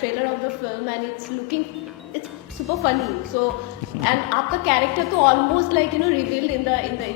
trailer of the film, and it's super funny. So, and आपका character तो almost like revealed in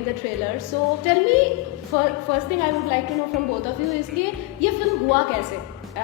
the trailer. So tell me, first thing I would like to know from both of you is कि ये film हुआ कैसे?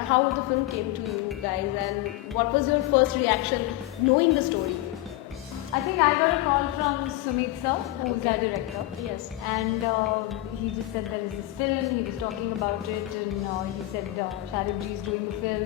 How the film came to you guys, and what was your first reaction knowing the story? I think I got a call from Sumit sir, who's our director. Yes. And he just said there is this film, he was talking about it, and he said Sharif ji is doing the film,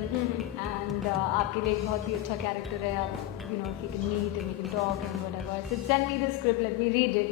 and आपके लिए एक बहुत ही अच्छा character है, आप if we can meet and we can talk and whatever. I said send me the script, let me read it.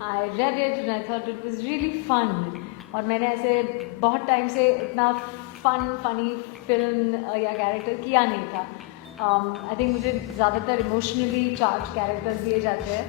I read it and I thought it was really fun. और मैंने ऐसे बहुत time से इतना funny film या character किया नहीं था. I think मुझे ज़्यादातर इमोशनली चार्ज कैरेक्टर्स दिए जाते हैं.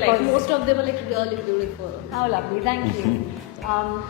Like most of them are like really beautiful. Oh, lovely, thank you.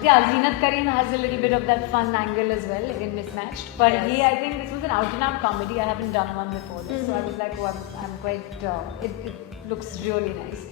Yeah, Zeenat Karim has a little bit of that fun angle as well in Mismatched. But Yes. I think this was an out and out comedy. I haven't done one before this, so I was like, oh, I'm quite. It looks really nice.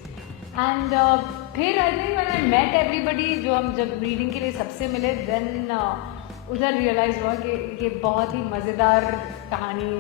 And फिर I think when I met everybody, जो हम जब reading के लिए सबसे मिले, then उधर realise हुआ कि ये बहुत ही मज़ेदार कहानी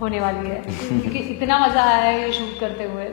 होने वाली है. क्योंकि इतना मज़ा आया है ये शूट करते हुए.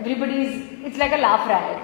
Everybody it's like a laugh right.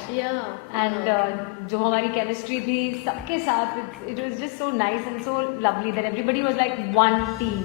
And जो हमारी केमिस्ट्री थी सबके साथ, it was just so nice and so lovely that everybody was like one team.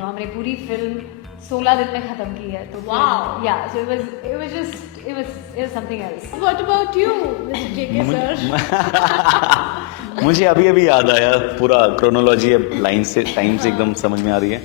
हमने पूरी फिल्म 16 दिन में खत्म की है. तो Wow. या सो it was something else. What about you, Mr. JK sir? मुझे अभी याद आया पूरा क्रोनोलॉजी लाइन से टाइम से एकदम समझ में आ रही है.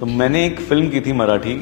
तो मैंने एक फिल्म की थी मराठी,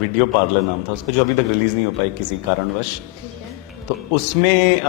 वीडियो पार्लर नाम था उसका, जो अभी तक रिलीज नहीं हो पाई किसी कारणवश. तो उसमें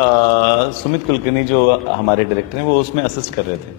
सुमित कुलकर्णी जो हमारे डायरेक्टर हैं वो उसमें असिस्ट कर रहे थे.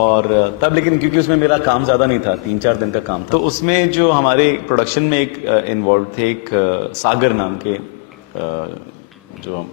और तब लेकिन क्योंकि उसमें मेरा काम ज़्यादा नहीं था, 3-4 दिन का काम था, तो उसमें जो हमारे प्रोडक्शन में एक इन्वॉल्व थे, एक सागर नाम के जो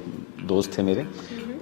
दोस्त थे मेरे,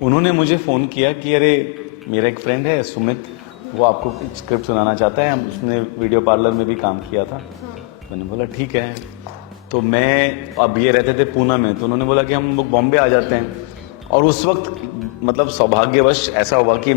उन्होंने मुझे फ़ोन किया कि अरे मेरा एक फ्रेंड है सुमित, वो आपको स्क्रिप्ट सुनाना चाहता है. हम उसने वीडियो पार्लर में भी काम किया था. मैंने बोला ठीक है. तो मैं अब ये रहते थे पूना में, तो उन्होंने बोला कि हम लोग बॉम्बे आ जाते हैं. और उस वक्त मतलब सौभाग्यवश ऐसा हुआ कि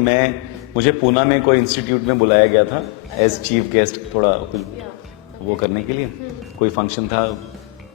मुझे पूना में कोई इंस्टीट्यूट में बुलाया गया था एज चीफ गेस्ट, थोड़ा कुछ वो करने के लिए, कोई फंक्शन था.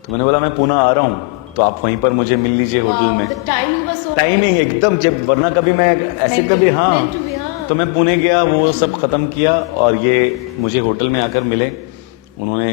तो मैंने बोला मैं पूना आ रहा हूँ, तो आप वहीं पर मुझे मिल लीजिए होटल में. टाइमिंग एकदम, जब वरना कभी मैं ऐसे कभी तो मैं पुणे गया, वो सब खत्म किया और ये मुझे होटल में आकर मिले. उन्होंने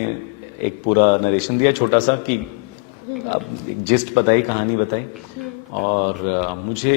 एक पूरा नरेशन दिया छोटा सा कि अब एक जिस्ट बताई, कहानी बताई. और मुझे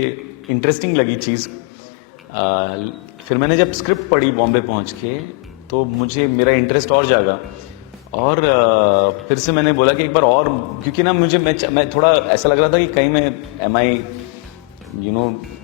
इंटरेस्टिंग लगी चीज़. फिर मैंने जब स्क्रिप्ट पढ़ी बॉम्बे पहुंच के, तो मुझे मेरा इंटरेस्ट और जागा. और फिर से मैंने बोला कि एक बार और, क्योंकि ना मुझे मैं थोड़ा ऐसा लग रहा था कि कहीं मैं am I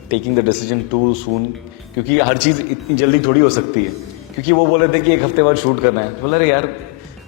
taking the decision too soon, क्योंकि हर चीज़ इतनी जल्दी थोड़ी हो सकती है. क्योंकि वो बोल रहे थे कि 1 हफ्ते बाद शूट करना है. तो बोला अरे यार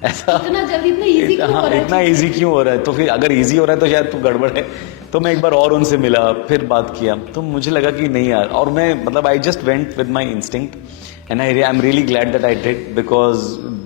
ऐसा इतना जल्दी इतना ईजी क्यों हो रहा है. तो फिर अगर ईजी हो रहा है तो शायद तो गड़बड़ है. तो मैं एक बार और उनसे मिला, फिर बात किया, तो मुझे लगा कि नहीं यार. और मैं मतलब I just went with my instinct and I am really glad that I did, because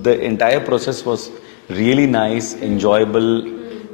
the entire process was really nice, enjoyable,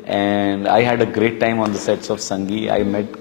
and I had a great time on the sets of Sangi. I met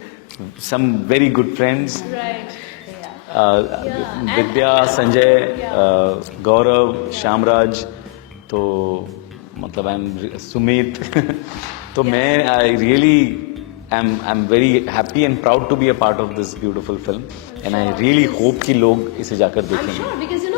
some very good friends, Vidya, Sanjay, Gaurav, Shamraj, तो मतलब I'm Sumit. तो मैं I really am very happy and proud to be a part of this beautiful film, and I really hope कि लोग इसे जाकर देखेंगे. I'm sure, because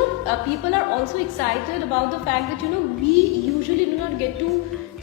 people are also excited about the fact that we usually do not get to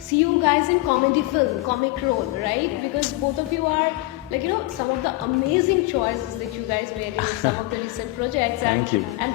see you guys in comedy film, comic role, right? Because both of you are like some of the amazing choices that you guys made in some of the recent projects. Thank you. And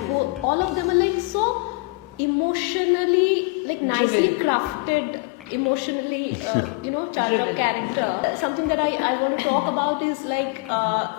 all of them are like so emotionally, like nicely crafted, emotionally charged up character. Something that I want to talk about is like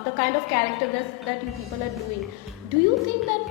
the kind of character that you people are doing. Do you think that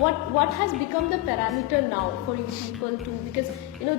what has become the parameter now for you people to, because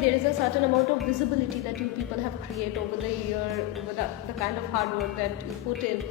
there is a certain amount of visibility that you people have created over the year, over the kind of hard work that you put in.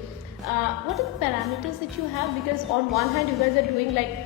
What are the parameters that you have? Because on one hand you guys are doing like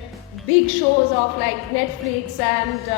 big shows of like Netflix and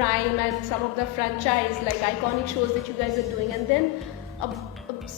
Prime and some of the franchise like iconic shows that you guys are doing, and then a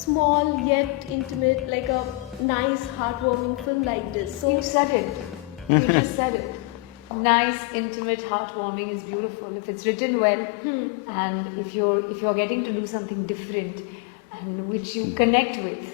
small yet intimate, like a nice heartwarming film like this. So You said it. You just said it. nice, intimate, heartwarming is beautiful if it's written well, and if you're getting to do something different and which you connect with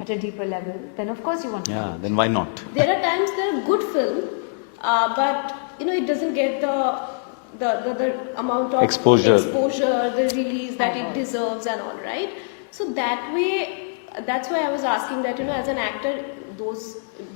at a deeper level, then of course you want to. Yeah, then why not? There are times they're a good film, but it doesn't get the amount of Exposure, the release that it deserves and all, right? So that way, that's why I was asking that, as an actor, do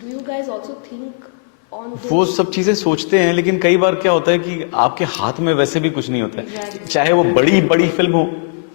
you guys also think on those? वो सब चीजें सोचते हैं, लेकिन कई बार क्या होता है कि आपके हाथ में वैसे भी कुछ नहीं होता है, चाहे वो बड़ी फिल्म हो,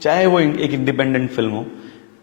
चाहे वो एक इंडिपेंडेंट फिल्म हो,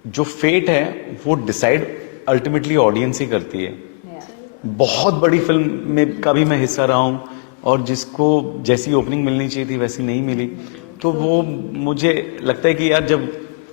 जो फेट है वो डिसाइड अल्टीमेटली ऑडियंस ही करती है। बहुत बड़ी फिल्म में का भी मैं हिस्सा रहा हूँ, और जिसको जैसी ओपनिंग मिलनी चाहिए थी वैसी नहीं मिली, तो वो मुझे लगता है कि यार जब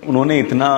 उन्होंने इतना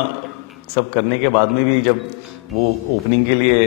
सब करने के बाद में भी जब वो ओपनिंग के लिए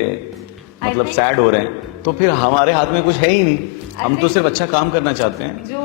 मतलब सैड हो रहे हैं, तो फिर हमारे हाथ में कुछ है ही नहीं, हम तो सिर्फ अच्छा काम करना चाहते हैं। जो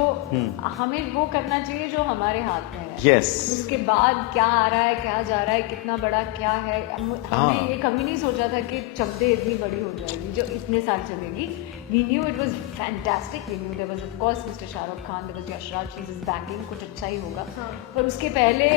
हमें वो करना चाहिए जो हमारे हाथ में है। यस। उसके बाद क्या आ रहा है, क्या जा रहा है, कितना बड़ा क्या है, हमने ये कभी नहीं सोचा था कि चकदे इतनी बड़ी हो जाएगी जो इतने साल चलेगी। We knew it was fantastic. We knew there was of course Mr. Shahrukh Khan, there was Yash Raj, he was backing, कुछ अच्छा ही होगा। पर उसके पहले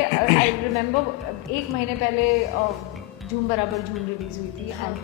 I remember 1 महीने पहले झूम बराबर झूम रिलीज हुई थी, and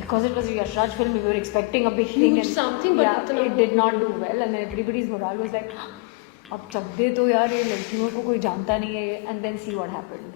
because it was a Yash Raj film, we were expecting a big thing, and something, but it did not do well, and everybody's morale was like, अब चकदे तो यार ये लड़कियों को कोई जानता नहीं है, and then see what happened.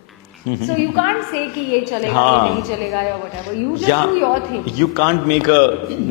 So you can't say कि ये चलेगा ये नहीं चलेगा या whatever. You just do your thing. You can't make a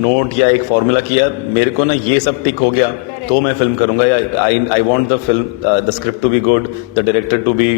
note या एक फॉर्मूला कि यार मेरे को ना ये सब टिक हो गया तो मैं फिल्म करूंगा, या I want the film, the script to be good, the director to be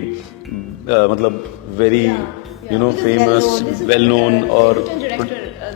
मतलब very famous, well known, और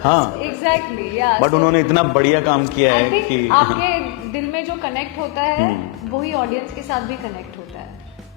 हाँ Exactly, yeah. बट उन्होंने इतना बढ़िया काम किया I है think कि आपके दिल में जो कनेक्ट होता है वही ऑडियंस के साथ भी कनेक्ट होता है,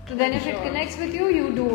तो then if it connects with you, you do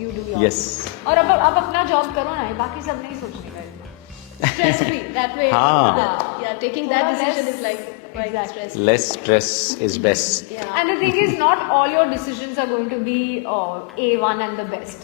your Yes. thing. और अब अपना जॉब करो ना, बाकी सब नहीं सोचने का इतना। Stress free, that way. हाँ। Taking that Thora decision less- is like quite Exactly. stress. less stress is best. Yeah. And the thing is, not all your decisions are going to be A1 and the best.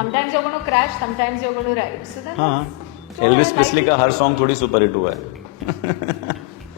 Sometimes you're going to crash, sometimes you're going to ride. So then हाँ, so Elvis I Presley like का it. हर song थोड़ी super hit हुआ है।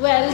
Well,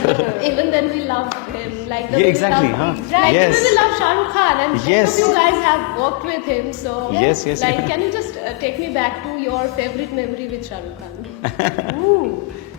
even then we love him, like the Yeah, way exactly, we love, huh? like Yes. the way we love Shah Rukh Khan, and both Yes. of you guys have worked with him, so Yes, yes, like, yeah. can you just take me back to your favorite memory with Shah Rukh Khan?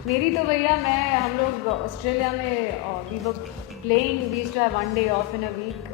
मेरी तो भैया हम लोग Australia में we were playing, we used to have 1 day off in a week,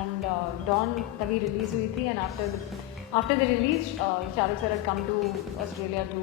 and Dawn तभी release हुई थी, and after the release Shahrukh sir had come to Australia to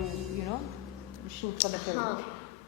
shoot for the film.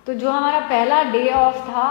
तो जो हमारा पहला day of था,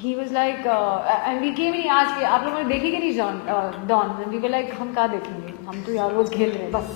he was like and we came and he asked कि आप लोगों ने देखी कि नहीं Dawn, and we were like हम कहाँ देखेंगे, हम तो यार रोज खेल रहे हैं बस.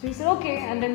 So he said okay, and then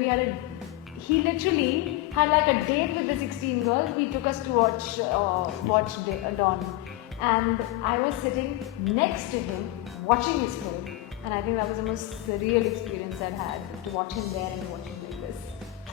he literally had like a date with the 16 girls. He took us to watch Dawn, and I was sitting next to him watching his film, and I think that was the most surreal experience I'd had, to watch him there and watch him like this.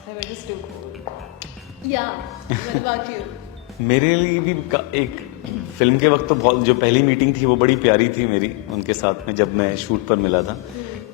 They were just too cool. Yeah. What about you? मेरे लिए भी एक film के वक्त तो बहुत, जो पहली मीटिंग थी वो बड़ी प्यारी थी मेरी उनके साथ में, जब मैं शूट पर मिला था।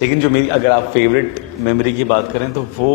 लेकिन जो मेरी, अगर आप फेवरेट मेमोरी की बात करें तो वो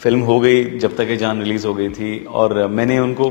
फिल्म हो गई जब तक ये जान रिलीज हो गई थी, और मैंने उनको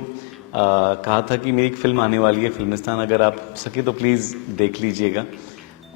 कहा था कि मेरी एक फिल्म आने वाली है फिल्मिस्तान, अगर आप सके तो प्लीज़ देख लीजिएगा।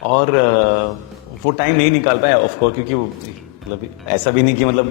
और वो टाइम नहीं निकाल पाया ऑफ कोर्स, क्योंकि वो मतलब ऐसा भी नहीं कि मतलब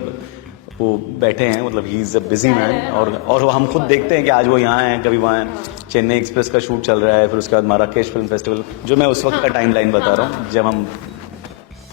वो बैठे हैं, मतलब he is a busy man, और हम खुद देखते हैं कि आज वो यहाँ हैं, कभी वहाँ हैं। चेन्नई एक्सप्रेस का शूट चल रहा है, फिर उसके बाद माराकेश फिल्म फेस्टिवल, जो मैं उस वक्त का टाइम लाइन बता रहा हूँ जब हम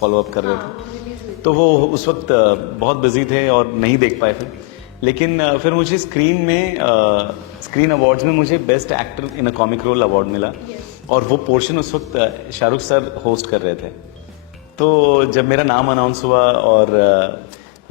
फॉलो अप कर रहे थे, तो वो उस वक्त बहुत बिजी थे और नहीं देख पाए थे। लेकिन फिर मुझे स्क्रीन अवार्ड्स में मुझे best actor in a comic role award मिला, और वो पोर्शन उस वक्त शाहरुख सर होस्ट कर रहे थे। तो जब मेरा नाम अनाउंस हुआ और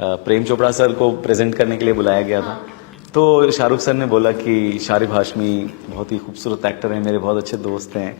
प्रेम चोपड़ा सर को प्रेजेंट करने के लिए बुलाया गया था, तो शाहरुख सर ने बोला कि शारिब हाशमी बहुत ही खूबसूरत एक्टर हैं, मेरे बहुत अच्छे दोस्त हैं।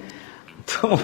तो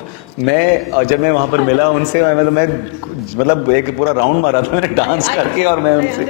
जब मैं वहाँ पर मिला उनसे, मैं मतलब एक पूरा राउंड मारा था मैंने डांस करके, और मैं उनसे,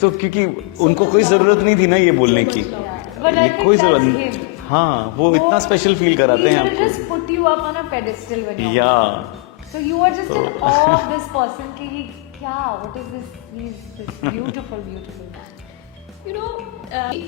तो क्योंकि उनको कोई ज़रूरत नहीं थी ना ये बोलने की, ये कोई ज़रूरत नहीं। हाँ, वो इतना स्पेशल फील कराते हैं आपको। या So you are just in awe of this person कि क्या, what is this, he's this beautiful man. You know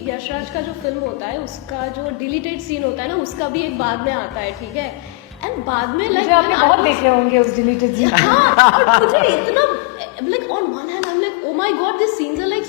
Yashraj का जो फिल्म होता है उसका जो डिलीटेड सीन होता है ना उसका भी एक बाद में आता है, ठीक है, एंड बाद में लाइक आपने बहुत देखे होंगे उस डिलीटेड सीन। हाँ, और मुझे इतना like on one hand I am like oh my God this scenes are like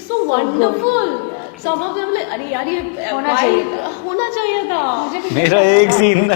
so wonderful, some of them like अरे यार ये होना चाहिए था। मेरा एक सीन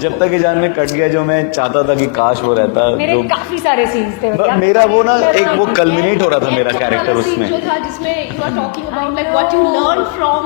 जब तक ये जान में कट गया जो मैं चाहता था कि काश वो रहता, मेरे जो काफी सारे सीन्स थे। मेरा वो ना एक वो कल्मिनेट हो रहा था मेरा कैरेक्टर उसमें, जो था जिसमें you are talking about like what you learn from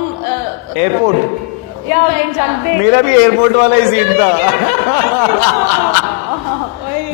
airport. या जानते मेरा भी एयरपोर्ट वाला ही सीन था।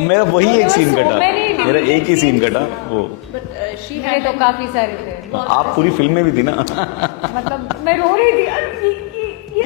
मेरा वही एक सीन कटा, मेरा एक ही सीन कटा वो। बट शी मेरे हैड तो काफी सारे थे। आप पूरी फिल्म में भी थी ना। मतलब मैं रो रही थी अरे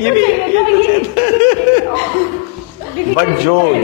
ये भी बट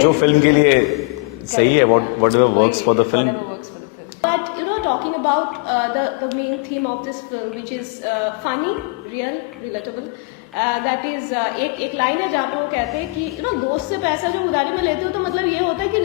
जो फिल्म के लिए सही है, what ever works for the film. But you know, talking about the main theme of this film, which is funny, real, relatable, that is एक लाइन है जहाँ पे वो कहते हैं कि you know दोस्त से पैसा जब उधारी में लेते हो तो मतलब ये होता है कि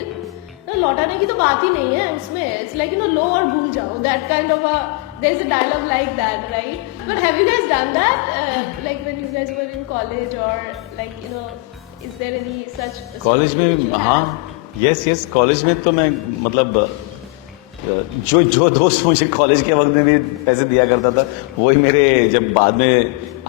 लौटाने की तो बात ही नहीं है उसमें, it's like you know लो और भूल जाओ, that kind of a there's a dialogue like that, right? But have you guys done that like when you guys were in college or like you know is there any such college में हाँ yes college में तो मैं मतलब जो दोस्त मुझे college के वक्त में भी पैसे दिया करता था वही मेरे जब बाद में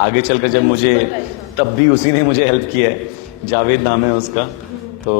आगे चलकर जब मुझे तब भी उसी ने मुझे हेल्प किया है, जावेद नाम है उसका। तो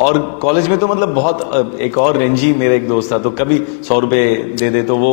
और कॉलेज में तो मतलब बहुत एक और रेंजी मेरा एक दोस्त था, तो कभी 100 रुपए दे दे तो वो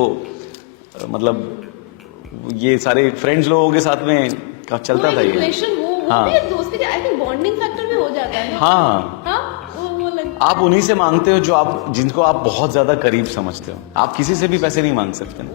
मतलब ये सारे फ्रेंड्स लोगों के साथ में चलता था ये। रिलेशन वो हाँ। भी एक दोस्ती का आई थिंक बॉन्डिंग फैक्टर भी हो जाता है। हाँ वो like आप उन्हीं से मांगते हो जो आप जिनको आप बहुत ज्यादा करीब समझते हो, आप किसी से भी पैसे नहीं मांग सकते ना।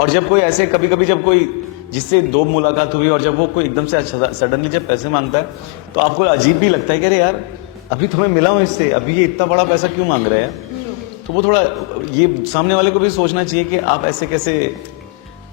और जब कोई ऐसे कभी कभी जब कोई जिससे 2 मुलाकात हुई और जब वो कोई एकदम से सडनली जब पैसे मांगता है तो आपको अजीब भी लगता है कि अरे यार अभी तुम्हें मिला हूं इससे, अभी ये इतना बड़ा पैसा क्यों मांग रहे हैं। तो वो थोड़ा ये सामने वाले को भी सोचना चाहिए कि आप ऐसे कैसे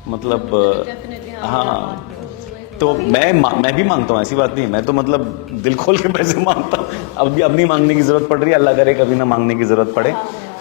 मतलब definitely, हाँ। तो मैं भी मांगता हूँ, ऐसी बात नहीं है, मैं तो मतलब दिल खोल के पैसे मांगता हूँ। अब नहीं मांगने की जरूरत पड़ रही है, अल्लाह करे कभी ना मांगने की जरूरत पड़े।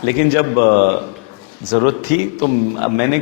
लेकिन जब जरूरत थी तो मैंने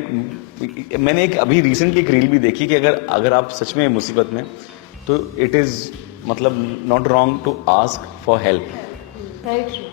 एक अभी रिसेंटली एक रील भी देखी कि अगर आप सच में मुसीबत में तो इट इज मतलब not wrong to ask for help.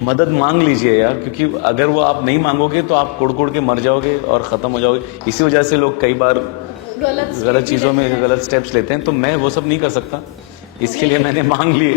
मदद मांग लीजिए यार, क्योंकि अगर वो आप नहीं मांगोगे तो आप कोड़ के मर जाओगे और खत्म हो जाओगे। इसी वजह से लोग कई बार गलत चीजों में गलत स्टेप्स लेते हैं, तो मैं वो सब नहीं कर सकता, इसके लिए मैंने मांग लिए।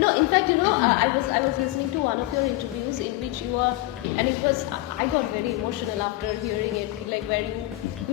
No, in fact, you know, I was listening to one of your interviews in which you were, and it was, I got very emotional after hearing it, like where you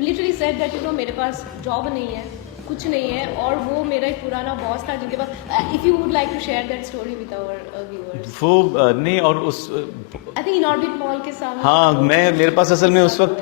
literally said that you know मेरे पास job नहीं है, कुछ नहीं है, और वो मेरा एक पुराना बॉस था जिनके पास, if you would like to share that story with our viewers. वो नहीं, और उस I think in Orbit Mall के सामने। हाँ, मेरे पास असल में उस वक्त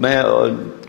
मैं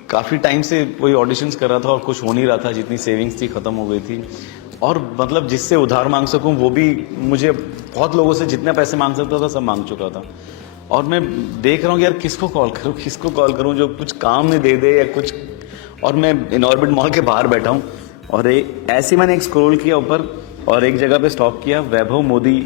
काफी टाइम से कोई ऑडिशंस कर रहा था और कुछ हो नहीं रहा था, जितनी सेविंग्स थी खत्म हो गई थी, और मतलब जिससे उधार मांग सकूं वो भी मुझे बहुत लोगों से जितने पैसे मांग सकता था सब मांग चुका था। और मैं देख रहा हूँ कि यार किसको कॉल करूं जो कुछ काम में दे दे या कुछ। और मैं इन ऑर्बिट मॉल के बाहर बैठा हूँ और ऐसे मैंने एक स्क्रॉल किया ऊपर और एक जगह पे स्टॉप किया, वैभव मोदी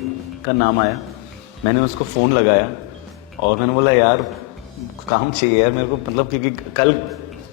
का नाम आया। मैंने उसको फोन लगाया और मैंने बोला यार काम चाहिए यार मेरे को, मतलब क्योंकि कल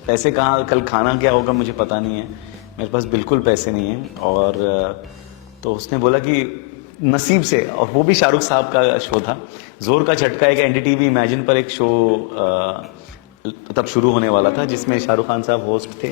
पैसे कहाँ, कल खाना क्या होगा मुझे पता नहीं है, मेरे पास बिल्कुल पैसे नहीं है। और तो उसने बोला कि नसीब से, और वो भी शाहरुख साहब का शो था, जोर का झटका, एक एनडीटीवी इमेजिन पर एक शो तब शुरू होने वाला था जिसमें शाहरुख खान साहब होस्ट थे।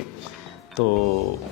तो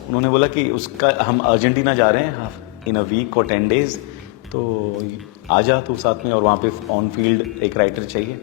उन्होंने बोला कि उसका हम अर्जेंटीना जा रहे हैं इन अ वीक और 10 days, तो आ जा तू साथ में, और वहाँ पे ऑन फील्ड एक राइटर चाहिए।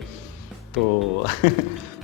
तो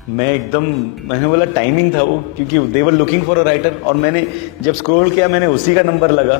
मैंने बोला टाइमिंग था वो, क्योंकि they were looking for a writer, और मैंने जब स्क्रॉल किया मैंने उसी का नंबर लगा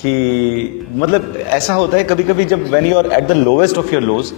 कि मतलब ऐसा होता है कभी कभी जब when you are at the lowest of your lows,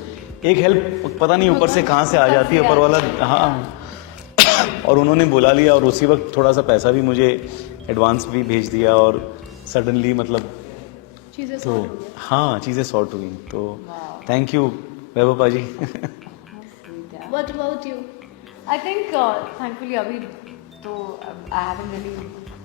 एक हेल्प पता नहीं ऊपर से कहाँ से आ जाती है, ऊपर वाला। हाँ, और उन्होंने बुला लिया और उसी वक्त थोड़ा सा पैसा भी मुझे एडवांस भी भेज दिया, और सडनली मतलब चीजें तो हाँ चीज़ें सॉर्ट हुई। तो थैंक यू वैभव पाजी। What about you? I think thankfully अभी तो I haven't really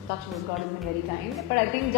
touch wood, God has been very kind. But I think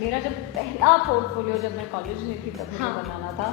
मेरा जब पहला portfolio जब मैं college में थी तब मुझे बनाना था,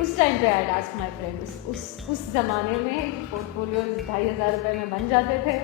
उस टाइम पे I'd ask my friends, उस जमाने में portfolio 2,500 रुपए में बन जाते थे.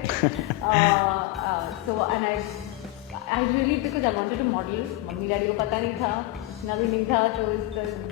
So and I really, because I wanted to model, mummy daddy को पता नहीं था, इतना भी नहीं था, तो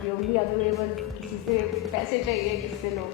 the only other way was किसी से पैसे चाहिए, किससे लो.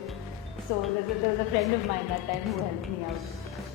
So there was a friend of mine that time who helped me out.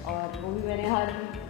और वो भी मैंने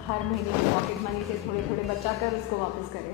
हर महीने की पॉकेट मनी से थोड़े बचा कर उसको वापस करे.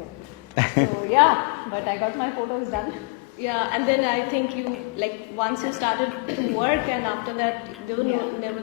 So yeah, but I got my photos done. Yeah, and then I think you, like, once you started to work, and after that, there were never.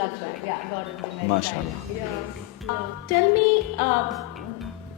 That's right. Yeah, God has been very Mashallah. kind. Yeah. Tell me,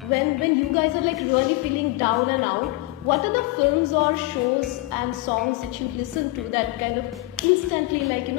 when you guys are like really feeling down and out, what are the films or shows and songs that you listen to that kind of instantly, like,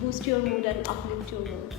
boost your mood and uplift your mood?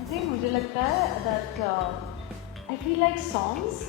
I think मुझे लगता है that I feel like songs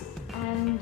and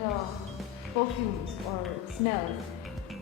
perfumes or smells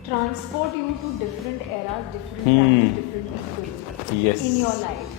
transport you to different eras, different times, different people Yes. in your life.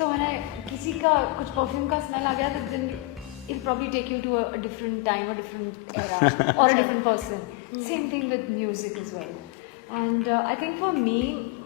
So when किसी का कुछ perfume का smell आ गया तो then it'll probably take you to a different time, a different era, or a different person. Same thing with music as well. And I think for me,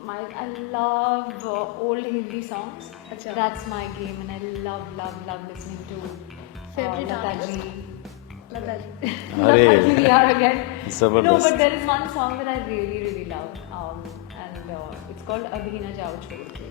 I love old Hindi songs. Achha. That's my game, and I love listening to Favorite Lata artist? ji. Lataji. Arey. Lata ji, we are again. Zabardast. No, but there is one song that I really love, and it's called Abhi Na Jao Chhod Ke.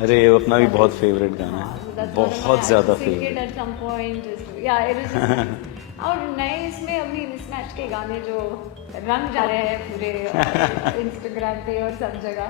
अरे वो अपना भी बहुत favourite गाना हाँ, so है, that's one of my- बहुत ज़्यादा I used to sing it favourite. at some point, yeah, it is just, और नए इसमें अभी मिसमैच के गाने जो रंग जा रहे हैं पूरे इंस्टाग्राम पे और सब जगह.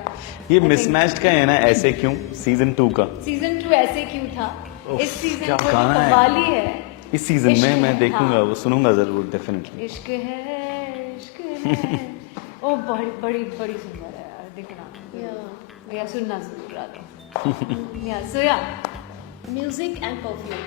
ये मिसमैच का है ना, ऐसे क्यों सीजन 2 का. सीजन 2 ऐसे क्यों था, उफ, इस सीजन क्या को जो गाना है. कव्वाली है, इस सीजन इश्क में मैं है, देखूंगा, हाँ. वो सुनूंगा जरूर डेफिनेटली. इश्क है ओ बड़ी सुंदर है यार, देखना. Yeah. या सुनना जरूर आता. Yeah, so yeah. Music and perfume.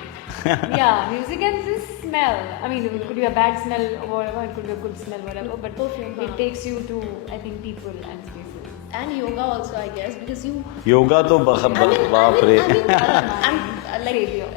Yeah, music and this smell. I mean, it could be a bad smell or whatever, it could be a good smell, whatever, but Perfume, it हाँ. takes you to, I think, people and spaces. And yoga also, I guess, because you. Yoga तो बाप रे. I'm like, Savior.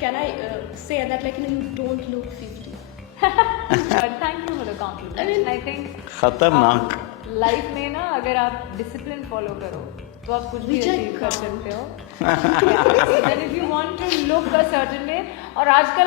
can I say that, like, you don't look 50? But thank you for the compliment. I mean, I think खतरनाक. Life में ना अगर आप discipline follow करो तो आप कुछ भी Which I अचीव कर can't. सकते हो. And if you want to look a certain way, और आजकल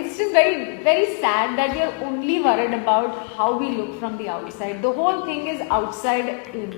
it's just very sad that we are only worried about how we look from the outside. The whole thing is outside in.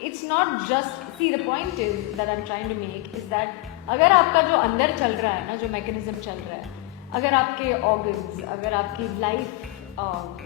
It's not just, see, the point is that I'm trying to make is that अगर आपका जो अंदर चल रहा है ना, जो mechanism चल रहा है, अगर आपके ऑर्गन्स, अगर आपकी लाइफ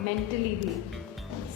मेंटली भी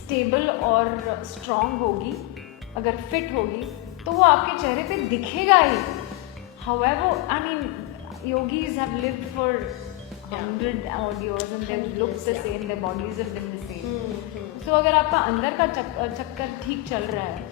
स्टेबल और स्ट्रांग होगी, अगर फिट होगी, तो वो आपके चेहरे पे दिखेगा ही. However, I mean, yogis have lived for 100 odd years and they've looked the same, their bodies have been the same. So अगर आपका अंदर का चक्कर ठीक चल रहा है,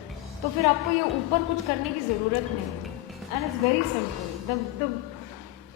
तो फिर आपको ये ऊपर कुछ करने की जरूरत नहीं. And it's very simple.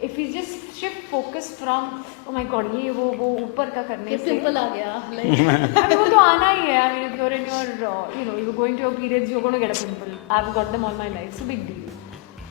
If we just shift focus from, oh my god, ये वो ऊपर का करने ये से, पिंपल आ गया, like. I mean, वो तो आना ही है. I mean, if you're in your, you're going to your periods, you're going to get a pimple. I've got them all my life. It's a big deal.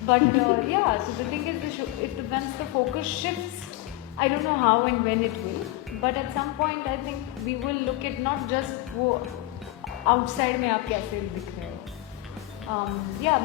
But yeah, so the thing is, once the focus shifts, I don't know how and when it will, but at some point, I think we will look at not just वो outside में आप कैसे दिख रहे हो. Yeah,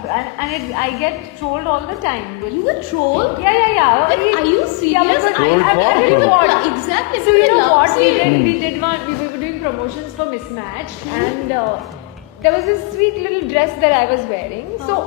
and I get trolled all the time. You were trolled? Yeah. Are you serious? Yeah, but Trolled I for? tell you what. Exactly. So you know Love what we scene. did? We were doing promotions for Mismatch, and there was this sweet little dress that I was wearing. So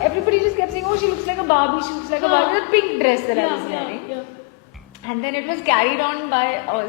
everybody just kept saying, "Oh, she looks like a Barbie. She looks like a Barbie." The pink dress that I was wearing. Yeah. And then it was carried on by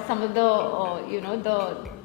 some of the,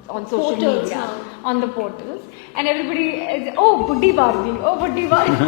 on social Portals, media, huh? on the portals, and everybody is, oh, Buddy Barbie, oh, Buddy Barbie.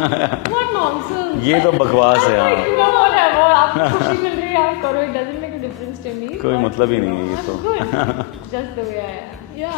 What nonsense. ये तो बकवास है. Like, हाँ. you know, whatever, आपको खुशी मिल रही है आप करो, it doesn't make a difference to me. कोई but मतलब ही नहीं है ये तो. I'm good, just the way I am. Yeah,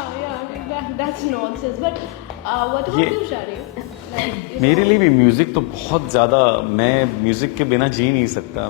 that's nonsense. But what about ये- you, Shari? Like, मेरे लिए भी म्यूजिक तो बहुत ज़्यादा, मैं म्यूजिक के बिना जी नहीं सकता.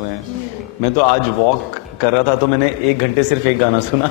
मैं तो आज वॉक कर रहा था तो मैंने 1 घंटे सिर्फ एक गाना सुना.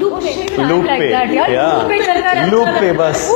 look Oh, shit, at I'm loop like पे, that, यार, लूप पे चलता रहता लूप है. पे बस.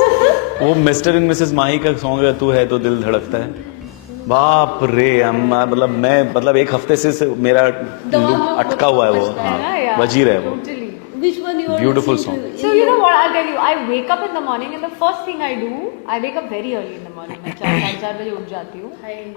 वो मिस्टर एंड मिसेस माही का सॉन्ग है, तू है तो दिल धड़कता है. बाप रे मतलब एक हफ्ते से मेरा लूप अटका हुआ है वो, है ना हाँ, यार? बज ही रहा है वो। Totally. Which one you are Beautiful listening song. to? So you know what I'll tell you, I wake up in the morning and the first thing I do, I wake up very early in the morning. मैं 4-4 बजे उठ जाती हूँ.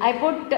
I put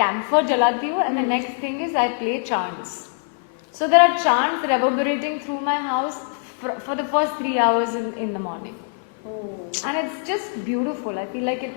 camphor जलाती हूँ and the next thing is I play chants. So there are chants reverberating through my house for the first 3 hours in the morning. And it's just beautiful. I feel like it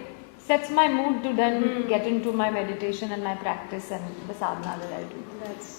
sets my mood to then get into my meditation and my practice and the sadhana that I do. That's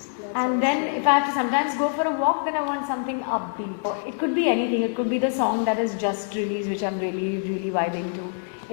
And then if I have to sometimes go for a walk, then I want something upbeat. It could be anything. It could be the song that is just released, which I'm really, really vibing to.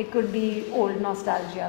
It could be old nostalgia.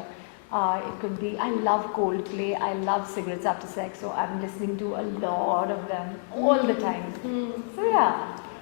It could be, I love Coldplay. I love Cigarettes After Sex. So I'm listening to a lot of them all the time. So yeah,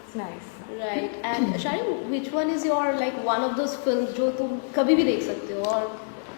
it's nice. right. And Sharim, which one is your like one of those films जो तुम कभी भी देख सकते हो और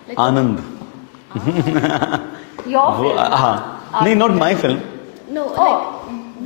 like Anand. Your वो film? हाँ, नहीं, not my film. no Oh, like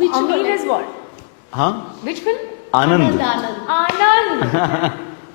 which one? Amin Like, is what? हाँ, Which film? Anand. Anand. Anand.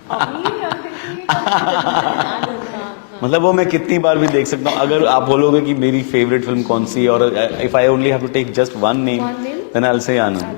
Amin, I'm thinking. Anand, हाँ. मतलब वो मैं कितनी बार भी देख सकता हूँ। अगर आप बोलोगे कि मेरी फेवरेट फिल्म कौन सी, और if I only have to take just one name, One name? Then I will say Anand.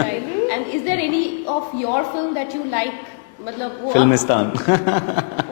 Right. And is there any of your film that you like? मतलब वो फिल्मिस्तान।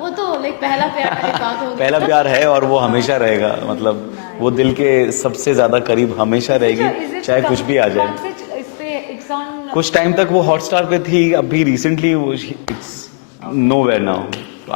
वो तो like पहला प्यार की बात हो गई। पहला प्यार है और वो हमेशा रहेगा, मतलब वो दिल के सबसे ज्यादा करीब हमेशा Is रहेगी, it चाहे कुछ भी आ जाए। कौन से इस पे it's on कुछ टाइम तक वो हॉटस्टार पे थी, अभी रिसेंटली वो it's nowhere now.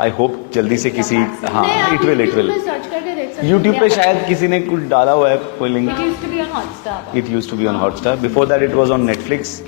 I hope जल्दी से किसी, हाँ, नहीं, आप इट विल YouTube पे सर्च करके देख सकते हो। यूट्यूब पे शायद किसी ने कुछ डाला हुआ है कोई link. It used to be on Hotstar. It used to be on Hotstar, before that it was on Netflix.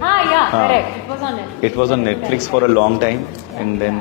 Yeah, correct. It was on Netflix. It was on Netflix for a long time, and then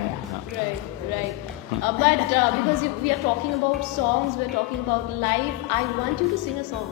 Right, right. But because we are talking about songs, we're talking about life. I want you to sing a song.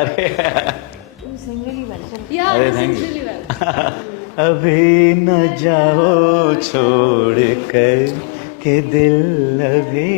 अरे You sing really well. Yeah, Arey, you thank sing you. really well. अभी न जाओ छोड़ कर के दिल अभी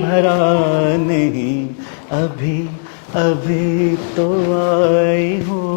भरा नहीं, अभी अभी तो आई हूँ,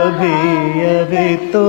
अभी अभी तो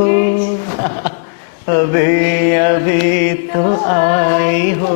अभी अभी तो आई हो,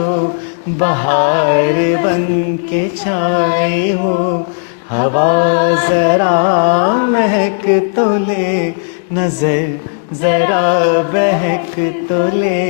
बहार बन के छाई हो, हवा जरा महक तो ले, नजर जरा बहक तो ले,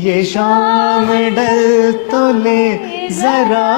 ये शाम डल तो ले जरा,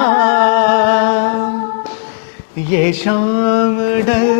ये शाम डल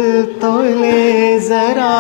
तो ले जरा,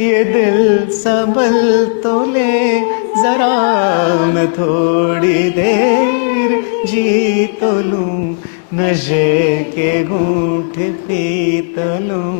ये दिल संभल तो ले जरा, मैं थोड़ी देर जी तो लूं, नशे के घूंट पी तो लूं,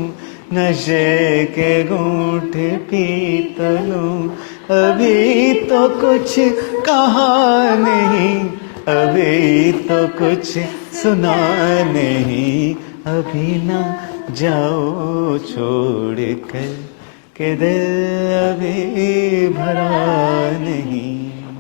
नशे के घूंट पी तो लूं, अभी तो कुछ कहा नहीं, अभी तो कुछ सुना नहीं, अभी ना जाओ छोड़ कर के दिल अभी भरा नहीं,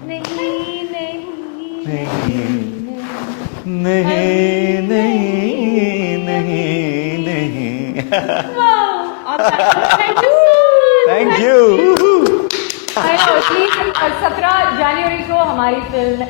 नहीं नहीं नहीं नहीं नहीं नहीं। Thank you. 17 जनवरी को हमारी फिल्म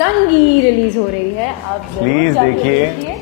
संगी रिलीज हो रही है, आप जरूर Please जाके देखिए।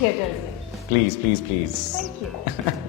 थिएटर्स में। Please please please. Thank you.